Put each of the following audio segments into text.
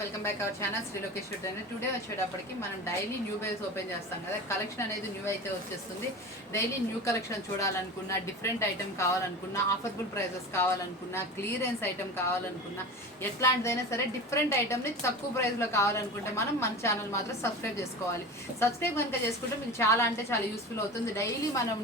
Welcome back our channel Shri Lokesh Reddy. Today వచ్చేటప్పటికి మనం daily new bales open చేస్తాం కదా, కలెక్షన్ అనేది న్యూ అయితే వచ్చేస్తుంది. డైలీ న్యూ కలెక్షన్ చూడాలనుకున్నా, డిఫరెంట్ ఐటమ్ కావాలనుకున్నా, ఆఫర్బుల్ ప్రైజెస్ కావాలనుకున్నా, క్లియరెన్స్ ఐటమ్ కావాలనుకున్నా, ఎట్లాంటిదైనా సరే డిఫరెంట్ ఐటమ్ని తక్కువ ప్రైస్లో కావాలనుకుంటే మనం మన ఛానల్ మాత్రం సబ్స్క్రైబ్ చేసుకోవాలి. సబ్స్క్రైబ్ కనుక చేసుకుంటే మీకు చాలా అంటే చాలా యూస్ఫుల్ అవుతుంది. డైలీ మనం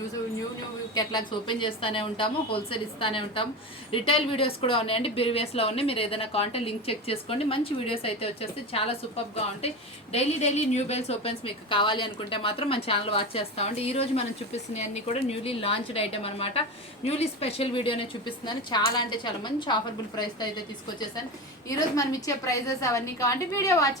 న్యూ కెటలాగ్స్ ఓపెన్ చేస్తూనే ఉంటాము, హోల్సేల్ ఇస్తూనే ఉంటాము. రిటైల్ వీడియోస్ కూడా ఉన్నాయండి, ప్రీవియస్లో ఉన్నాయి. మీరు ఏదైనా కాంటే లింక్ చెక్ చేసుకోండి. మంచి వీడియోస్ అయితే వచ్చేస్తే చాలా సూపర్గా ఉంటాయి. డైలీ న్యూ బెల్స్ ఓపెన్స్ మీకు కావాలి అనుకుంటే మాత్రం మన ఛానల్ వాచ్ చేస్తామండి. ఈ రోజు మనం చూపిస్తున్న అన్ని కూడా న్యూలీ లాంచ్డ్ ఐటమ్ అనమాట. న్యూలీ స్పెషల్ వీడియోనే చూపిస్తున్నాను. చాలా అంటే చాలా మంచి ఆఫర్బుల్ ప్రైస్తో అయితే తీసుకొచ్చేసాను. ఈ రోజు మనం ఇచ్చే ప్రైజెస్ అవన్నీ కావాలంటే వీడియో వాచ్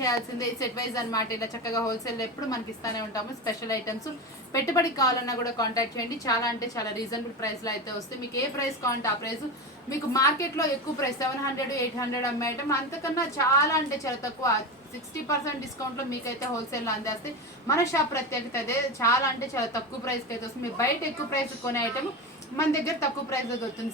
చేయాల్సిందే. సెట్ వైజ్ అనమాట. ఇలా చక్కగా హోల్సేల్ ఎప్పుడు మనకి ఇస్తానే ఉంటాము. స్పెషల్ ఐటమ్స్ పెట్టుబడికి కావాలన్నా కూడా కాంటాక్ట్ చేయండి. చాలా అంటే చాలా రీజనబుల్ ప్రైస్లో అయితే వస్తే మీకు ఏ ప్రైస్ కావాలంటే ఆ ప్రైస్. మీకు మార్కెట్లో ఎక్కువ ప్రైస్ 700, 800 అమ్మే ఐటమ్ అంతకన్నా చాలా అంటే చాలా తక్కువ 60% డిస్కౌంట్లో మీకైతే హోల్సేల్లో అందేస్తే మన షాప్ ప్రత్యేకత అదే. చాలా అంటే చాలా తక్కువ ప్రైస్కి అయితే వస్తుంది. మీరు బయట ఎక్కువ ప్రైస్ కొనే ఐటమ్ మన దగ్గర తక్కువ ప్రైస్ దొరుకుతుంది.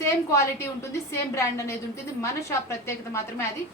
సేమ్ క్వాలిటీ ఉంటుంది, సేమ్ బ్రాండ్ అనేది ఉంటుంది. మన షాప్ ప్రత్యేకత మాత్రమే అది.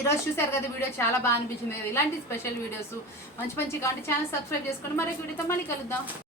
ఈరోజు చూసారు కదా వీడియో, చాలా బాగా అనిపించింది కదా. ఇలాంటి స్పెషల్ వీడియోస్ మంచి కాబట్టి ఛానల్ సబ్స్క్రైబ్ చేసుకొని మరొక వీడియోతో మళ్ళీ కలుద్దాం.